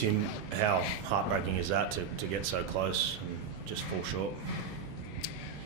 Tim, how heartbreaking is that to get so close and just fall short?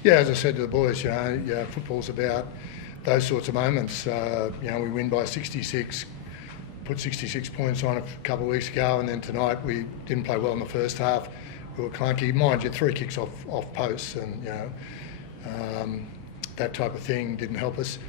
Yeah, as I said to the boys, football's about those sorts of moments. We win by 66, put 66 points on a couple of weeks ago, and then tonight we didn't play well in the first half. We were clunky. Mind you, 3 kicks off posts, and that type of thing didn't help us.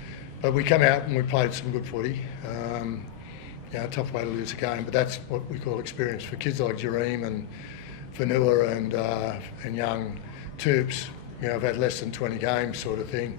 But we come out and we played some good footy. Tough way to lose a game, but that's what we call experience. For kids like Jareem and Fanua and young Toops, have had less than 20 games sort of thing.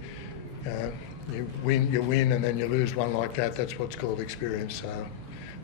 You win, and then you lose one like that. That's what's called experience. So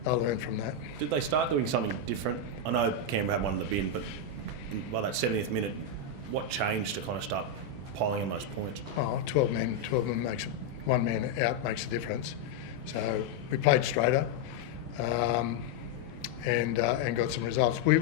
they'll learn from that. Did they start doing something different? I know Canberra had one in the bin, but by that 70th minute, what changed to kind of start piling on those points? 12 men makes one man out makes a difference. So we played straighter and got some results. We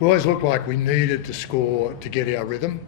always looked like we needed to score to get our rhythm,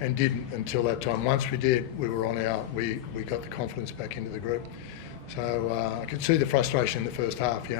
and didn't until that time. Once we did, we were on our. We got the confidence back into the group. So I could see the frustration in the first half. We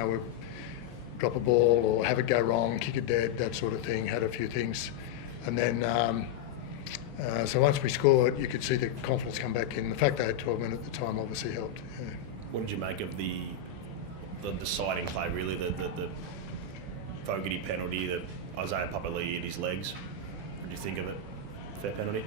drop a ball or have it go wrong, kick it dead, that sort of thing. Had a few things, and then so once we scored, you could see the confidence come back in. The fact they had 12 men at the time obviously helped. Yeah. What did you make of the deciding play? Really, the Fogarty penalty, the Isaiah Papali'i in his legs. What did you think of it? Fair penalty?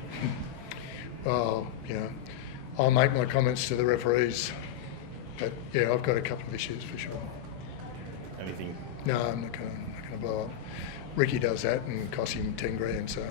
Well, I'll make my comments to the referees, but I've got a couple of issues for sure. Anything? No, I'm not going to blow up. Ricky does that and costs him 10 grand, so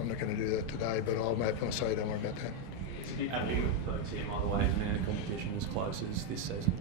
I'm not going to do that today. But I'll make my say. Don't worry about that. It's a big call for Tim, by the way, in a competition as close as this season.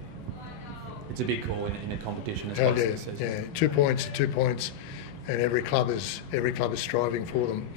It's a big call in a competition as close as this season. Yeah, 2 points, and every club is striving for them.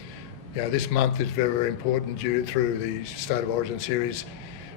This month is very, very important through the State of Origin series.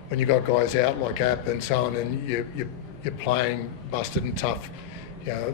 When you've got guys out like App and so on, and you're playing busted and tough,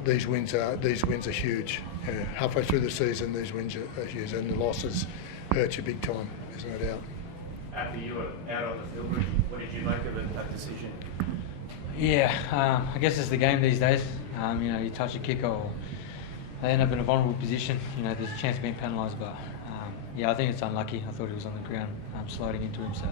these wins are huge. Halfway through the season, these wins are huge, and the losses hurt you big time. There's no doubt. Api, you were out on the field. What did you make of it, that decision? Yeah, I guess it's the game these days. You touch a kick or they end up in a vulnerable position. There's a chance of being penalised, but I think it's unlucky. I thought he was on the ground sliding into him, so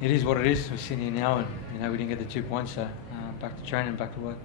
it is what it is. We're sitting here now and we didn't get the 2 points, so back to training, back to work.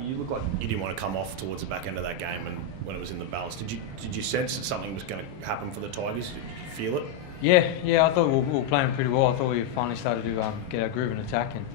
You look like you didn't want to come off towards the back end of that game, and when it was in the balance, did you sense that something was going to happen for the Tigers? Did you feel it? Yeah, I thought we were playing pretty well. I thought we finally started to get our groove and attack, and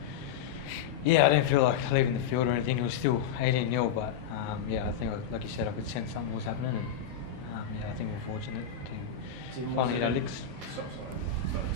I didn't feel like leaving the field or anything. It was still 18-0, but I think, like you said, I could sense something was happening, and I think we're fortunate to finally get our licks.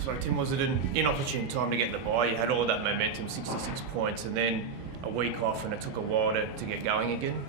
Sorry, Tim, was it an inopportune time to get the bye? You had all that momentum, 66 points, and then a week off, and it took a while to get going again?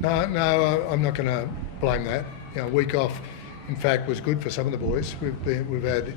No, I'm not going to blame that. A week off, in fact, was good for some of the boys. We've had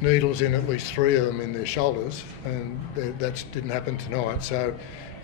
needles in at least 3 of them in their shoulders, and that didn't happen tonight. So,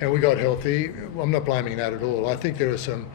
we got healthy. I'm not blaming that at all. I think there are some,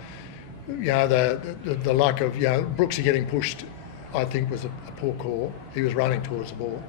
the luck of, Brooksy getting pushed, I think was a poor call. He was running towards the ball,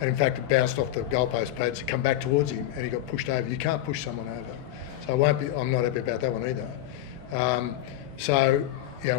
and in fact it bounced off the goalpost pads to come back towards him, and he got pushed over. You can't push someone over, so I'm not happy about that one either.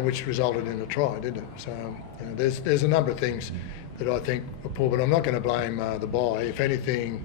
Which resulted in a try, didn't it? So there's a number of things that I think were poor, but I'm not going to blame the bye. If anything,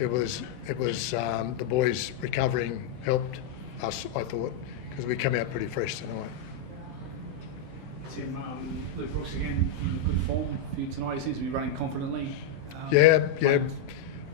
it was the boys recovering helped us, I thought, because we come out pretty fresh tonight. Tim, Luke Brooks again in good form for you tonight. He seems to be running confidently.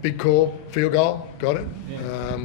Big call, field goal, got it. Yeah.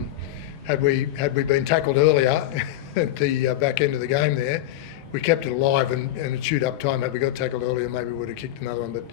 Had we been tackled earlier at the back end of the game there, we kept it alive and it chewed up time. Had we got tackled earlier, maybe we would have kicked another one. But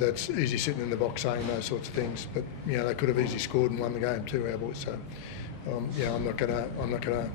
that's easy sitting in the box saying those sorts of things. But they could have easily scored and won the game too, our boys. So I'm not gonna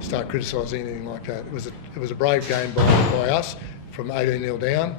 start criticising anything like that. It was a brave game by us from 18-0 down.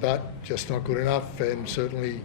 But just not good enough, and certainly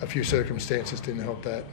a few circumstances didn't help that.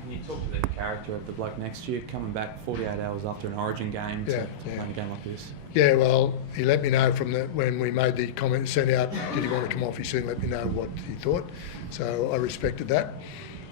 Can you talk to the character of the bloke next year, coming back 48 hours after an Origin game to play a game like this? Yeah, well, he let me know when we made the comment, sent out, did he want to come off, he soon let me know what he thought. So I respected that,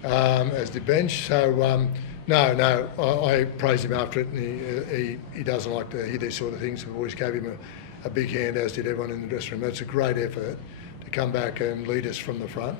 as did Bench. So, No, I praised him after it, and he doesn't like to hear these sort of things. We always gave him a big hand, as did everyone in the dressing room. That's a great effort to come back and lead us from the front.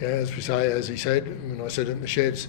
Yeah, as we say, as he said, and I said it in the sheds,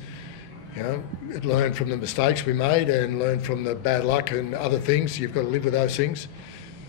you know, learn from the mistakes we made and learn from the bad luck and other things. You've got to live with those things.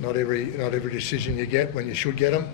Not every decision you get when you should get them.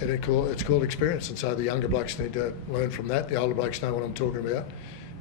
It's called experience, and so the younger blokes need to learn from that. The older blokes know what I'm talking about,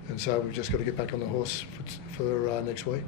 and so we've just got to get back on the horse for next week.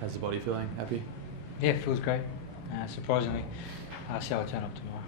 How's the body feeling? Happy? Yeah, it feels great. Surprisingly, I'll see how I turn up tomorrow.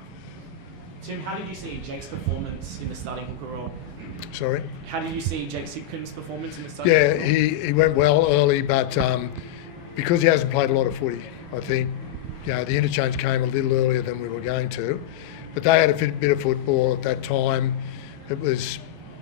Tim, how did you see Jake's performance in the starting hooker role? Sorry? How did you see Jake Sipkins' performance in the starting Yeah, hooker role? he went well early, but because he hasn't played a lot of footy, I think, you know, the interchange came a little earlier than we were going to. But they had a bit of football at that time. It was,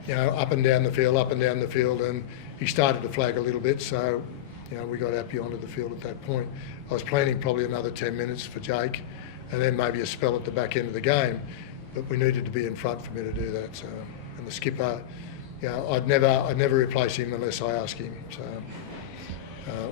you know, up and down the field, and he started to flag a little bit, so, you know, we got Api onto the field at that point. I was planning probably another 10 minutes for Jake, and then maybe a spell at the back end of the game, but we needed to be in front for me to do that. So, and the skipper, you know, I'd never replace him unless I ask him. So,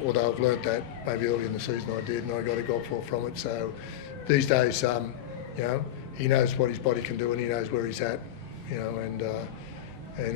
although I've learnt that maybe early in the season I did, and I got a goal for from it. So these days, you know, he knows what his body can do and he knows where he's at, you know, and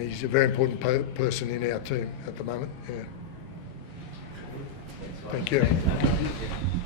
he's a very important person in our team at the moment. Yeah. Thank you.